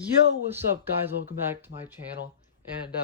Yo, what's up, guys? Welcome back to my channel. And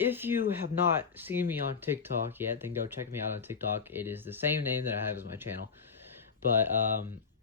if you have not seen me on TikTok yet, then go check me out on TikTok. It is the same name that I have as my channel. But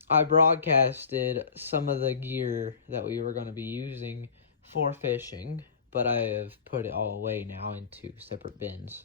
I broadcasted some of the gear that we were going to be using for fishing, but I have put it all away now into separate bins.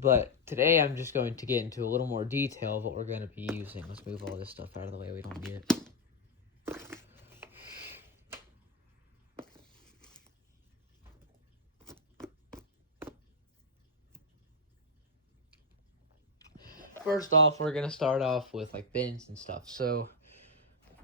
But today I'm just going to get into a little more detail of what we're going to be using. Let's move all this stuff out of the way. We don't need it. First off, we're gonna start off with like bins and stuff. So,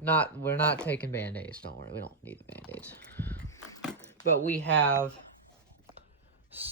we're not taking band-aids. Don't worry, we don't need the band-aids. But we have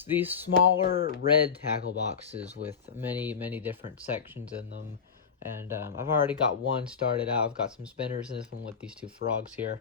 these smaller red tackle boxes with many different sections in them. And I've already got one started out. I've got some spinners in this one with these two frogs here.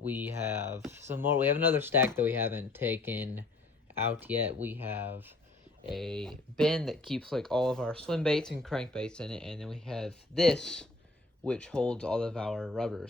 We have some more. We have another stack that we haven't taken out yet. We have a bin that keeps like all of our swim baits and crankbaits in it, and then we have this, which holds all of our rubber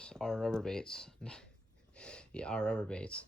baits. Yeah, our rubber baits.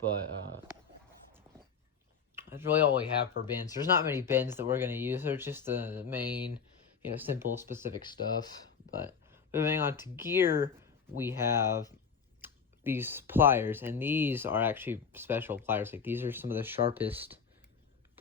But that's really all we have for bins. There's not many bins that we're gonna use. They're just the main, simple, specific stuff. But moving on to gear, we have these pliers, and these are actually special pliers. Like, these are some of the sharpest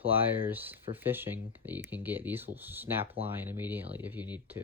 pliers for fishing that you can get. These will snap line immediately if you need to.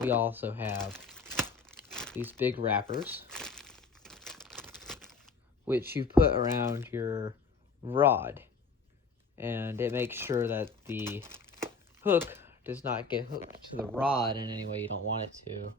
We also have these big wrappers, which you put around your rod, and it makes sure that the hook does not get hooked to the rod in any way you don't want it to,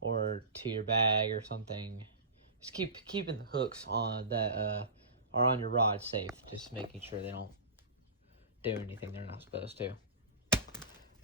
or to your bag or something. Just keeping the hooks on that are on your rod safe, just making sure they don't do anything they're not supposed to.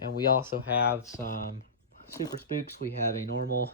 And we also have some super spooks. We have a normal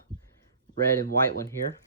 red and white one here,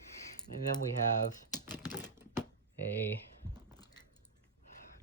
and then we have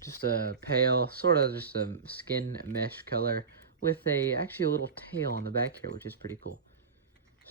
just a pale, sort of just a skin mesh color with actually a little tail on the back here, which is pretty cool.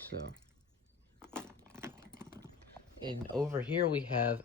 So, and over here we have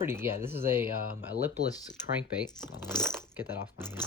this is a lipless crankbait. Let me get that off my hand.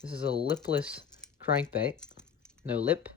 This is a lipless crankbait. No lip.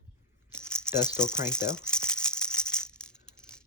Does still crank though.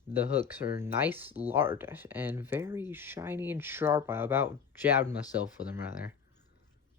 The hooks are nice, large, and very shiny and sharp. I about jabbed myself with them right there.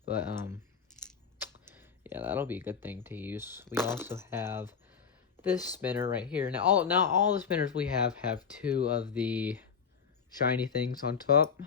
But, yeah, that'll be a good thing to use. We also have this spinner right here. Now all the spinners we have two of the shiny things on top.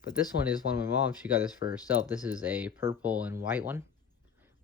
But this one is one of my mom's. She got this for herself. This is a purple and white one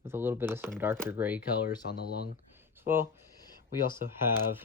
with a little bit of some darker gray colors on the lung as well. We also have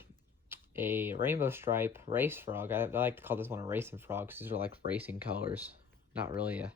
a rainbow stripe race frog. I like to call this one a racing frog because these are like racing colors, not really a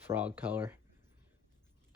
frog color.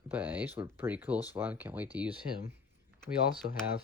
But these were pretty cool, so I can't wait to use him. We also have,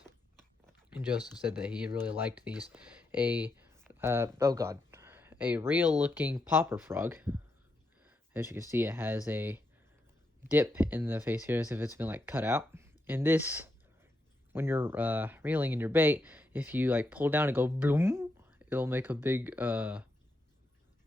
and Joseph said that he really liked these, a real looking popper frog. As you can see, it has a dip in the face here as if it's been like cut out. And this, when you're reeling in your bait, if you like pull down and go bloom, it'll make a big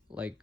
like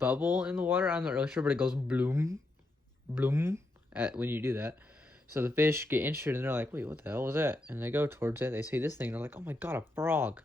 bubble in the water. I'm not really sure, but it goes bloom when you do that. So the fish get interested and they're like, wait, what the hell was that? And they go towards it, they see this thing, they're like, oh my god, a frog.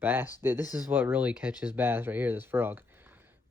Bass. This is what really catches bass right here, this frog.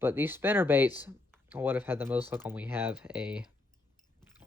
But these spinner baits are what I've had the most luck on. We have a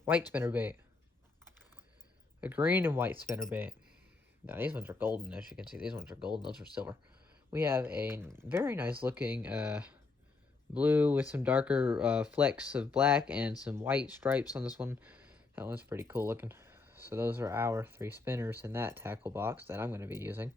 white spinner bait, a green and white spinner bait. Now these ones are golden, as you can see. These ones are golden, those are silver. We have a very nice looking blue with some darker flecks of black and some white stripes on this one. That one's pretty cool looking. So those are our 3 spinners in that tackle box that I'm going to be using.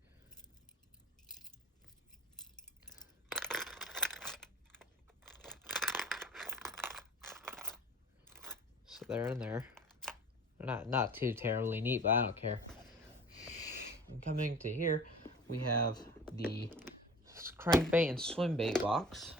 So they're in there. They're not too terribly neat, but I don't care. And coming to here, we have the crankbait and swim bait box.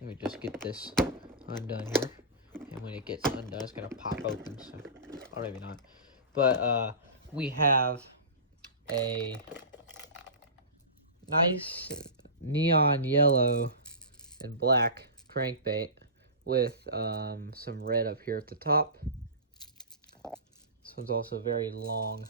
Let me just get this undone here. And when it gets undone, it's going to pop open. So, or maybe not. But we have a nice neon yellow and black crankbait with some red up here at the top. This one's also very long.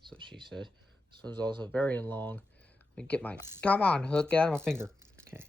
That's what she said. This one's also very long. Let me get my, come on, hook, get out of my finger. Okay.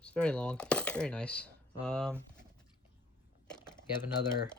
It's very long, very nice. You have another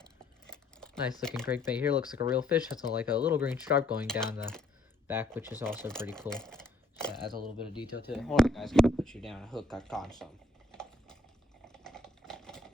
nice looking crankbait here. Looks like a real fish. Has like a little green stripe going down the back, which is also pretty cool. So that adds a little bit of detail to it. Hold on, guys. I'm gonna put you down. A hook got caught in something.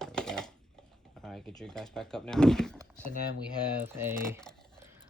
There we go. Alright, get your guys back up now. So now we have a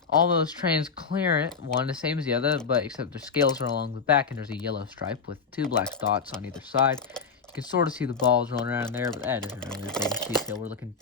almost transparent one, the same as the other, but except the scales are along the back and there's a yellow stripe with 2 black dots on either side. You can sort of see the balls rolling around in there, but that isn't really the biggest detail we're looking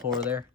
for there.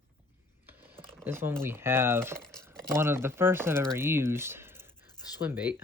This one we have one of the first I've ever used, swim bait.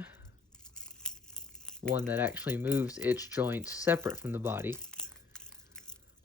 One that actually moves its joints separate from the body.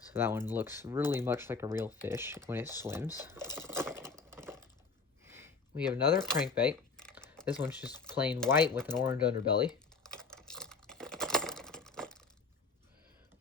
So that one looks really much like a real fish when it swims. We have another crankbait. This one's just plain white with an orange underbelly.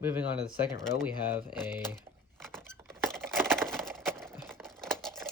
Moving on to the second row, we have a...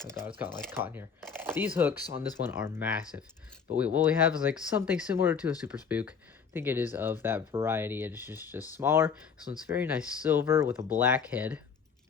Oh god, it's got like caught in here. These hooks on this one are massive. But what we have is like something similar to a Super Spook. I think it is of that variety. It's just smaller. This one's very nice silver with a black head.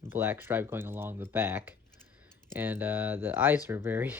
Black stripe going along the back. And the eyes are very...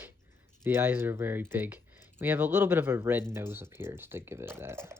The eyes are very big. We have a little bit of a red nose up here just to give it that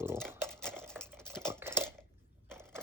little look.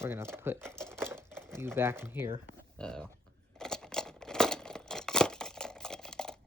We're gonna put you back in here. Uh-oh.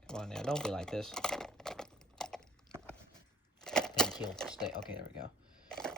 Come on now, don't be like this. Thank you. Stay. Okay, there we go.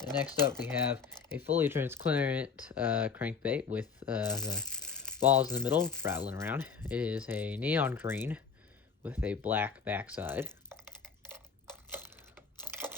And next up, we have a fully transparent crankbait with the balls in the middle rattling around. It is a neon green with a black backside.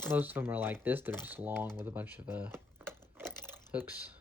Most of them are like this. They're just long with a bunch of hooks.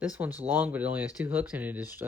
This one's long, but it only has 2 hooks, and it is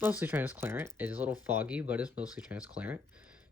mostly transparent. It is a little foggy, but it's mostly transparent.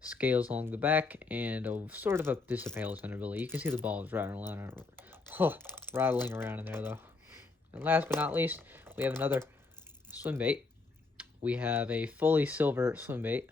Scales along the back, and sort of a pale underbelly. You can see the balls rattling around in there, though. And last but not least, we have another swim bait. We have a fully silver swim bait.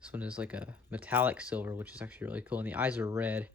This one is like a metallic silver, which is actually really cool. And the eyes are red.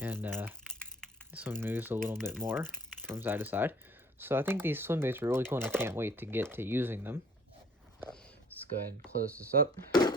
And this one moves a little bit more from side to side. So I think these swim baits are really cool, and I can't wait to get to using them. Let's go ahead and close this up. There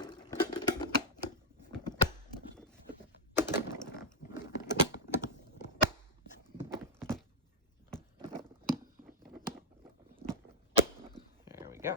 we go.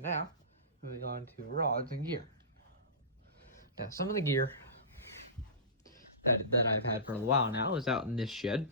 Now, moving on to rods and gear. Now, some of the gear that I've had for a while now is out in this shed.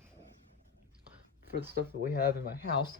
For the stuff that we have in my house,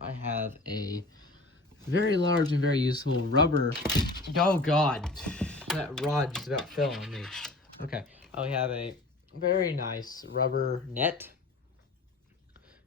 I have a very large and very useful rubber... Oh god, that rod just about fell on me. Okay, we have a very nice rubber net.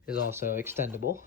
Is also extendable.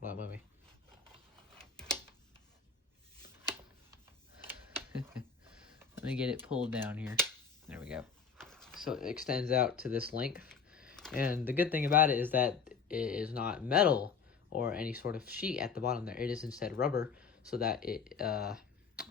Hold on, let me... Let me get it pulled down here. There we go. So it extends out to this length. And the good thing about it is that it is not metal or any sort of sheet at the bottom there. It is instead rubber, so that it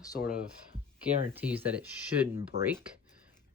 sort of guarantees that it shouldn't break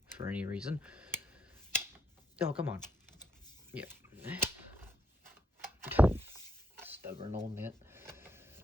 for any reason. Oh, come on. Yep. Stubborn old net.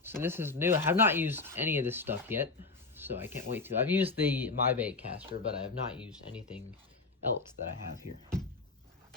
So this is new. I have not used any of this stuff yet, so I can't wait to. I've used the My Bait caster, but I have not used anything else that I have here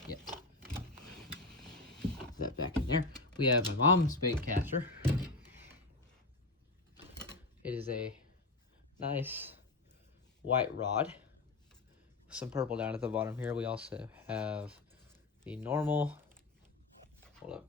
yet. Put that back in there. We have my mom's bait caster. It is a nice white rod. Some purple down at the bottom here. We also have the normal, the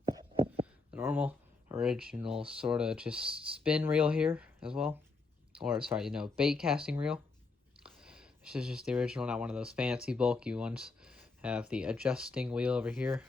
normal original sort of just spin reel here as well. Or sorry, bait casting reel. This is just the original, not one of those fancy bulky ones. Have the adjusting wheel over here.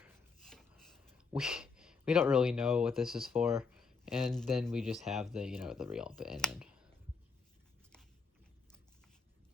We don't really know what this is for, and then we just have the the reel at the end.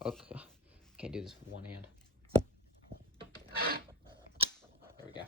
Okay. Can't do this with one hand. There we go.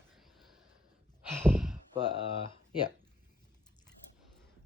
But yeah.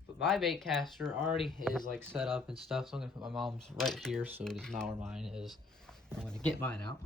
But my bait caster already is like set up and stuff, so I'm gonna put my mom's right here, so it is not where mine is. I'm gonna get mine out.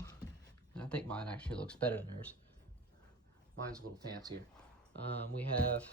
And I think mine actually looks better than hers. Mine's a little fancier. We have,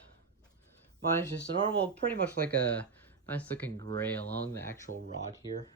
mine's just a normal, pretty much like a nice looking gray along the actual rod here.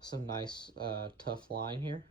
Some nice tough line here.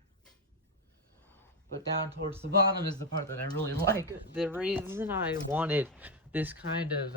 But down towards the bottom is the part that I really like. The reason I wanted this kind of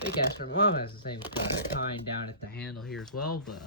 bait caster, my mom has the same kind down at the handle here as well, but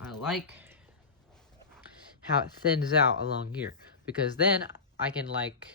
I like how it thins out along here, because then I can like,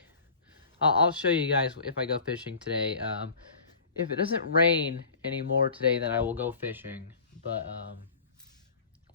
I'll show you guys if I go fishing today. If it doesn't rain anymore today, then I will go fishing. But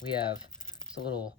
we have just a little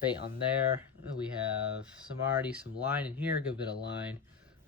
bait on there. We have some line in here, a good bit of line.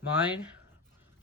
Mine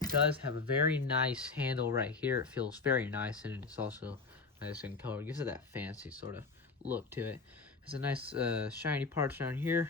does have a very nice handle right here. It feels very nice, and it's also nice in color. It gives it that fancy sort of look to it. There's a nice shiny parts down here.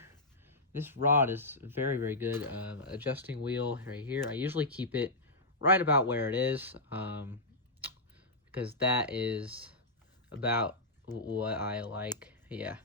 This rod is very, very good. Adjusting wheel right here. I usually keep it right about where it is, because that is about what I like, yeah,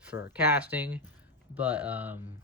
for casting. But I'm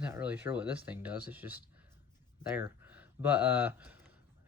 not really sure what this thing does. It's just there. But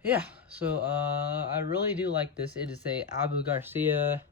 yeah, so I really do like this. It is a Abu Garcia,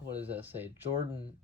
what does that say? Jordan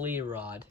Lee rod.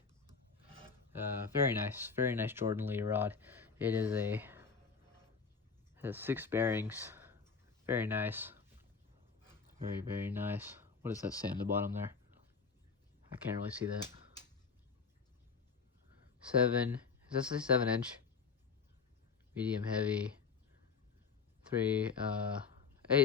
Very nice Jordan Lee rod. It is has 6 bearings. Very nice. Very, very nice. What does that say on the bottom there? I can't really see that. 7, does that say 7-inch? Medium heavy. 8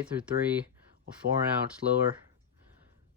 through 3, well, 4-ounce lower.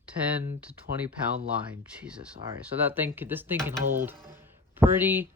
10 to 20 pound line. Jesus. All right, so this thing can hold pretty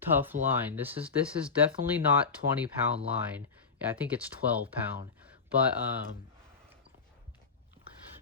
tough line. This is definitely not 20-pound line. Yeah, I think it's 12-pound. But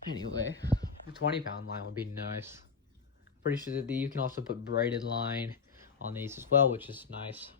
anyway, a 20-pound line would be nice. Pretty sure that you can also put braided line on these as well, which is nice.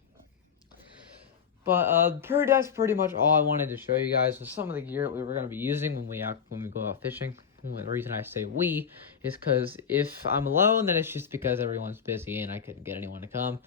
But that's pretty much all I wanted to show you guys was some of the gear that we were going to be using when we go out fishing. And the reason I say we is because if I'm alone, then it's just because everyone's busy and I couldn't get anyone to come.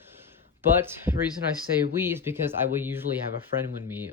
But the reason I say we is because I will usually have a friend with me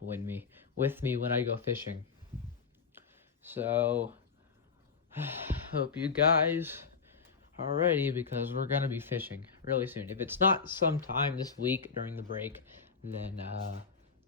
when I go fishing. So hope you guys are ready, because we're gonna be fishing really soon. If it's not sometime this week during the break, then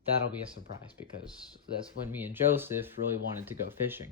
that'll be a surprise, because that's when me and Joseph really wanted to go fishing.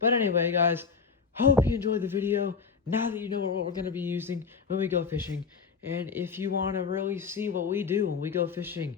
But anyway, guys, hope you enjoyed the video. Now that you know what we're going to be using when we go fishing, and if you want to really see what we do when we go fishing,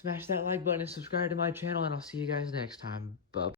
smash that like button and subscribe to my channel, and I'll see you guys next time. Bye.